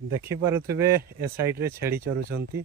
ଦେଖିପାରୁଥିବେ ଏ ସାଇଡ଼ରେ ଛେଳି ଚରୁଛନ୍ତି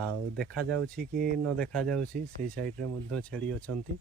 ଆଉ ଦେଖାଯାଉଛି କି ନ ଦେଖାଯାଉଛି ସେଇ ସାଇଡ଼ରେ ମଧ୍ୟ ଛେଳି ଅଛନ୍ତି।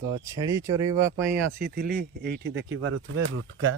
ତ ଛେଳି ଚରାଇବା ପାଇଁ ଆସିଥିଲି। ଏଇଠି ଦେଖିପାରୁଥିବେ ରୁଟକା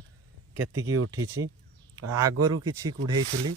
କେତିକି ଉଠିଛି। ଆଗରୁ କିଛି କୁଢ଼େଇଥିଲି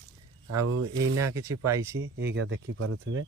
ଆଉ ଏଇନା କିଛି ପାଇଛି। ଏଇଟା ଦେଖିପାରୁଥିବେ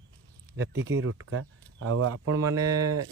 ଏତିକି ରୁଟକା। ଆଉ ଆପଣମାନେ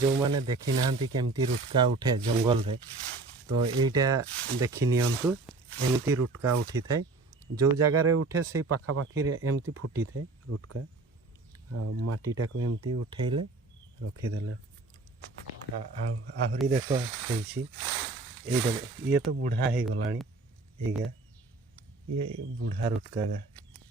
ଯେଉଁମାନେ ଦେଖି ନାହାନ୍ତି କେମିତି ରୁଟକା ଉଠେ ଜଙ୍ଗଲରେ, ତ ଏଇଟା ଦେଖି ନିଅନ୍ତୁ। ଏମିତି ରୁଟକା ଉଠିଥାଏ। ଯେଉଁ ଜାଗାରେ ଉଠେ ସେଇ ପାଖାପାଖିରେ ଏମିତି ଫୁଟିଥାଏ ରୁଟକା। ଆଉ ମାଟିଟାକୁ ଏମିତି ଉଠେଇଲେ ରଖିଦେଲେ। ଆଉ ଆହୁରି ଦେଖ ହେଇଛି। ଏଇଟା ଇଏ ତ ବୁଢ଼ା ହେଇଗଲାଣି। ଏଇଗା ଇଏ ବୁଢ଼ା ରୁଟକା ଗା।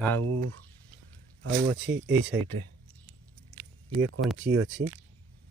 ଆଉ ଅଛି ଏଇ ସାଇଡ଼ରେ। ଇଏ କଞ୍ଚି ଅଛି।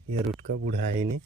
ଇଏ ରୁଟକା ବୁଢ଼ା ହେଇନି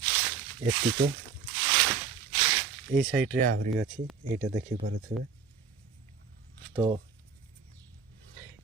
ଏତିକି। ଏଇ ସାଇଡ଼ରେ ଆହୁରି ଅଛି। ଏଇଟା ଦେଖିପାରୁଥିବେ। ତ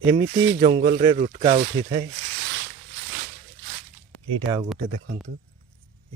ଏମିତି ଜଙ୍ଗଲରେ ରୁଟକା ଉଠିଥାଏ। ଏଇଟା ଆଉ ଗୋଟେ ଦେଖନ୍ତୁ।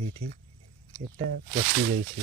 ଏଇଠି ଏଟା ପଚି ଯାଇଛି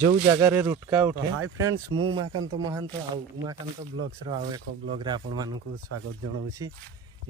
ଯେଉଁ ଜାଗାରେ ରୁଟକା ଉଠେ। ହାଇ ଫ୍ରେଣ୍ଡସ୍, ମୁଁ ଉମାକାନ୍ତ ମହାନ୍ତ ଆଉ ଉମାକାନ୍ତ ବ୍ଲଗ୍ସର ଆଉ ଏକ ବ୍ଲଗ୍ରେ ଆପଣମାନଙ୍କୁ ସ୍ୱାଗତ ଜଣାଉଛି।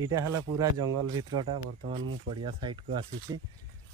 ଏଇଟା ହେଲା ପୁରା ଜଙ୍ଗଲ ଭିତରଟା। ବର୍ତ୍ତମାନ ମୁଁ ପଡ଼ିଆ ସାଇଡ଼କୁ ଆସିଛି।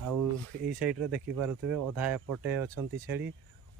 ଆଉ ଏଇ ସାଇଡ଼ରେ ଦେଖିପାରୁଥିବେ ଅଧା ଏପଟେ ଅଛନ୍ତି ଛେଳି,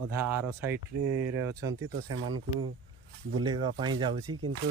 ଅଧା ଆର ସାଇଡ଼ରେ ଅଛନ୍ତି। ତ ସେମାନଙ୍କୁ ବୁଲେଇବା ପାଇଁ ଯାଉଛି। କିନ୍ତୁ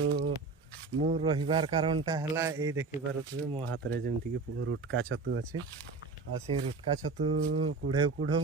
ମୁଁ ରହିବାର କାରଣଟା ହେଲା ଏଇ ଦେଖିପାରୁଥିବେ ମୋ ହାତରେ ଯେମିତିକି ରୁଟକା ଛତୁ ଅଛି। ଆଉ ସେଇ ରୁଟକା ଛତୁ କୁଢ଼ଉ କୁଢ଼ଉ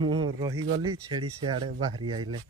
ମୁଁ ରହିଗଲି। ଛେଳି ସିଆଡ଼େ ବାହାରି ଆଇଲେ।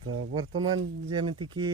ତ ବର୍ତ୍ତମାନ ଯେମିତିକି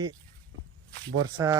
ବର୍ଷା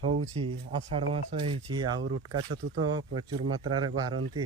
ହେଉଛି, ଆଷାଢ଼ ମାସ ହେଇଛି, ଆଉ ରୁଟକା ଛତୁ ତ ପ୍ରଚୁର ମାତ୍ରାରେ ବାହାରନ୍ତି।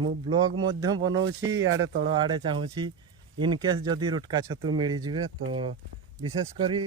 ମୁଁ ବ୍ଲଗ୍ ମଧ୍ୟ ବନାଉଛି। ଇଆଡ଼େ ତଳ ଆଡ଼େ ଚାହୁଁଛି ଇନକେସ୍ ଯଦି ରୁଟକା ଛତୁ ମିଳିଯିବେ, ତ ବିଶେଷ କରି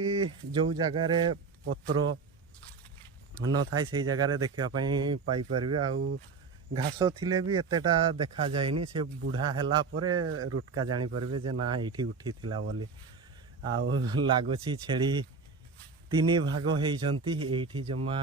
ଯେଉଁ ଜାଗାରେ ପତ୍ର ନଥାଏ ସେଇ ଜାଗାରେ ଦେଖିବା ପାଇଁ ପାଇପାରିବେ। ଆଉ ଘାସ ଥିଲେ ବି ଏତେଟା ଦେଖାଯାଏନି। ସେ ବୁଢ଼ା ହେଲା ପରେ ରୁଟକା ଜାଣିପାରିବେ ଯେ ନା ଏଇଠି ଉଠିଥିଲା ବୋଲି। ଆଉ ଲାଗୁଛି ଛେଳି 3 ଭାଗ ହେଇଛନ୍ତି। ଏଇଠି ଜମା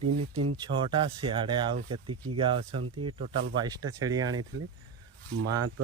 3 6ଟା, ସିଆଡ଼େ ଆଉ କେତିକି ଗା ଅଛନ୍ତି। ଟୋଟାଲ୍ 22ଟା ଛେଳି ଆଣିଥିଲି। ମା ତ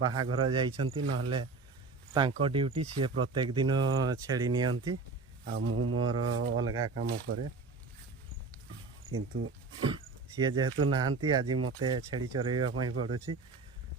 ବାହାଘର ଯାଇଛନ୍ତି, ନହେଲେ ତାଙ୍କ ଡ୍ୟୁଟି ସିଏ ପ୍ରତ୍ୟେକ ଦିନ ଛେଳି ନିଅନ୍ତି। ଆଉ ମୁଁ ମୋର ଅଲଗା କାମ କରେ। କିନ୍ତୁ ସିଏ ଯେହେତୁ ନାହାନ୍ତି, ଆଜି ମୋତେ ଛେଳି ଚରାଇବା ପାଇଁ ପଡ଼ୁଛି।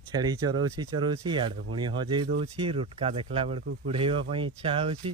ଛେଳି ଚରଉଛି ଇଆଡ଼େ ପୁଣି ହଜେଇ ଦେଉଛି। ରୁଟକା ଦେଖିଲା ବେଳକୁ କୁଢ଼େଇବା ପାଇଁ ଇଚ୍ଛା ହେଉଛି।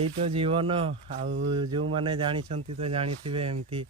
ଏଇ ତ ଜୀବନ। ଆଉ ଯେଉଁମାନେ ଜାଣିଛନ୍ତି ତ ଜାଣିଥିବେ ଏମିତି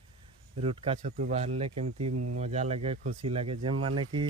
ରୁଟକା ଛତୁ ବାହାରିଲେ କେମିତି ମଜା ଲାଗେ, ଖୁସି ଲାଗେ। ଯେଉଁମାନେ କି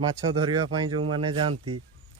ମାଛ ଧରିବା ପାଇଁ ଯେଉଁମାନେ ଯାଆନ୍ତି,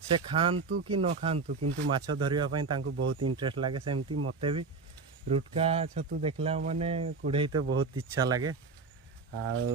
ସେ ଖାଆନ୍ତୁ କି ନ ଖାଆନ୍ତୁ, କିନ୍ତୁ ମାଛ ଧରିବା ପାଇଁ ତାଙ୍କୁ ବହୁତ ଇଣ୍ଟରେଷ୍ଟ ଲାଗେ। ସେମିତି ମୋତେ ବି ରୁଟକା ଛତୁ ଦେଖିଲା ମାନେ କୁଢ଼େଇତେ ବହୁତ ଇଚ୍ଛା ଲାଗେ। ଆଉ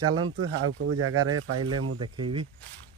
ଚାଲନ୍ତୁ ଆଉ କେଉଁ ଜାଗାରେ ପାଇଲେ ମୁଁ ଦେଖେଇବି।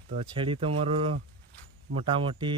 ତ ଛେଳି ତ ମୋର ମୋଟାମୋଟି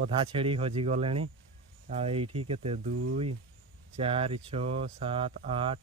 ଅଧା ଛେଳି ହଜିଗଲେଣି। ଆଉ ଏଇଠି କେତେ 2 4 6 7 8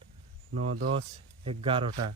9 10 11ଟା।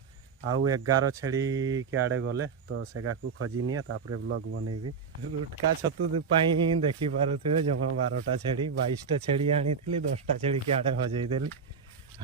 ଆଉ 11 ଛେଳି କିଆଡ଼େ ଗଲେ, ତ ସେଗାକୁ ଖୋଜି ନିଏ, ତାପରେ ବ୍ଲଗ୍ ବନେଇବି। ରୁଟକା ଛତୁ ପାଇଁ ଦେଖିପାରୁଥିବେ ଜମା 12ଟା ଛେଳି। 22ଟା ଛେଳି ଆଣିଥିଲି, 10ଟା ଛେଳି କିଆଡ଼େ ହଜେଇ ଦେଲି।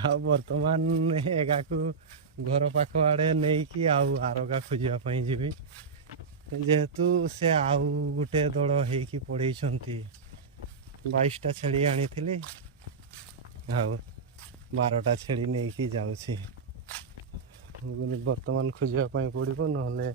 ଆଉ ବର୍ତ୍ତମାନ ଏଗାକୁ ଘର ପାଖ ଆଡ଼େ ନେଇକି ଆଉ ଆରଗା ଖୋଜିବା ପାଇଁ ଯିବି। ଯେହେତୁ ସେ ଆଉ ଗୋଟେ ଦଳ ହେଇକି ପଡ଼େଇଛନ୍ତି। 22ଟା ଛେଳି ଆଣିଥିଲି, ଆଉ 12ଟା ଛେଳି ନେଇକି ଯାଉଛି। ବର୍ତ୍ତମାନ ଖୋଜିବା ପାଇଁ ପଡ଼ିବ, ନହେଲେ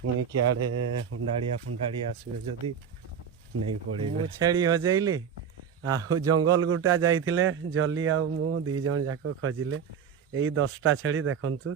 ପୁଣି କିଆଡ଼େ ହୁଣ୍ଡାଳିଆ ଆସିବେ ଯଦି ନେଇ ପଡ଼ିବେ। ମୁଁ ଛେଳି ହଜେଇଲି। ଆଉ ଜଙ୍ଗଲ ଗୁଟା ଯାଇଥିଲେ ଜଲି ଆଉ ମୁଁ 2 ଜଣ ଯାକ ଖୋଜିଲେ। ଏଇ 10ଟା ଛେଳି ଦେଖନ୍ତୁ।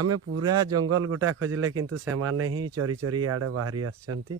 ଆମେ ପୁରା ଜଙ୍ଗଲ ଗୁଟା ଖୋଜିଲେ, କିନ୍ତୁ ସେମାନେ ହିଁ ଚରି ଚରି ଇଆଡ଼େ ବାହାରି ଆସିଛନ୍ତି।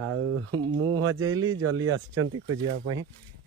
ଆଉ ମୁଁ ହଜେଇଲି, ଜଲି ଆସିଛନ୍ତି ଖୋଜିବା ପାଇଁ।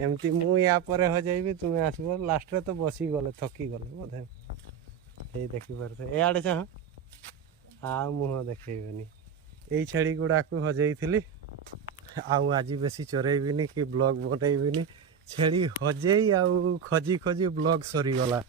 ଏମିତି ମୁଁ ୟା ପରେ ହଜେଇବି, ତୁମେ ଆସିବ। ଲାଷ୍ଟରେ ତ ବସିଗଲେ, ଥକିଗଲେ ବୋଧେ। ଏଇ ଦେଖିପାରୁଥିବେ। ଏଆଡ଼େ ଚାହ, ଆଉ ମୁହଁ ଦେଖେଇବେନି। ଏଇ ଛେଳି ଗୁଡ଼ାକୁ ହଜେଇଥିଲି। ଆଉ ଆଜି ବେଶୀ ଚରେଇବିନି କି ବ୍ଲଗ୍ ବନେଇବିନି। ଛେଳି ହଜେଇ ଆଉ ଖୋଜି ଖୋଜି ବ୍ଲଗ୍ ସରିଗଲା।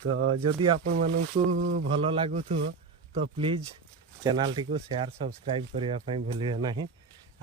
ତ ଯଦି ଆପଣମାନଙ୍କୁ ଭଲ ଲାଗୁଥିବ ତ ପ୍ଲିଜ୍ ଚ୍ୟାନେଲ୍ଟିକୁ ସେୟାର ସବସ୍କ୍ରାଇବ୍ କରିବା ପାଇଁ ଭୁଲିବେ ନାହିଁ।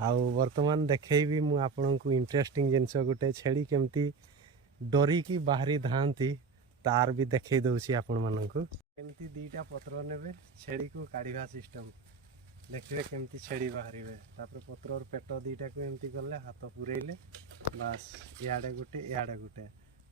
ଆଉ ବର୍ତ୍ତମାନ ଦେଖେଇବି ମୁଁ ଆପଣଙ୍କୁ ଇଣ୍ଟରେଷ୍ଟିଂ ଜିନିଷ ଗୋଟେ। ଛେଳି କେମିତି ଡରିକି ବାହାରି ଧାଆନ୍ତି ତାର ବି ଦେଖେଇ ଦେଉଛି ଆପଣମାନଙ୍କୁ। ଏମିତି 2ଟା ପତ୍ର ନେବେ, ଛେଳିକୁ କାଢ଼ିବା ସିଷ୍ଟମ୍ देखिए केमती छेड़ी बाहर पत्र और पेट दीटा को एमती गले हाथ पुरेले बास इे गोटे इे गोटे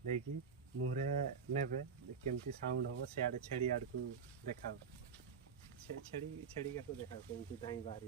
देखिए मुहरे नेबे केमती साउंड हम सियाड़े छेड़ी आड़ को देखा छेड़ी छेड़ी को देखा केमती धाई बाहर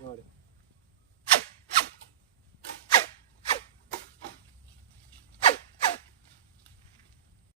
What?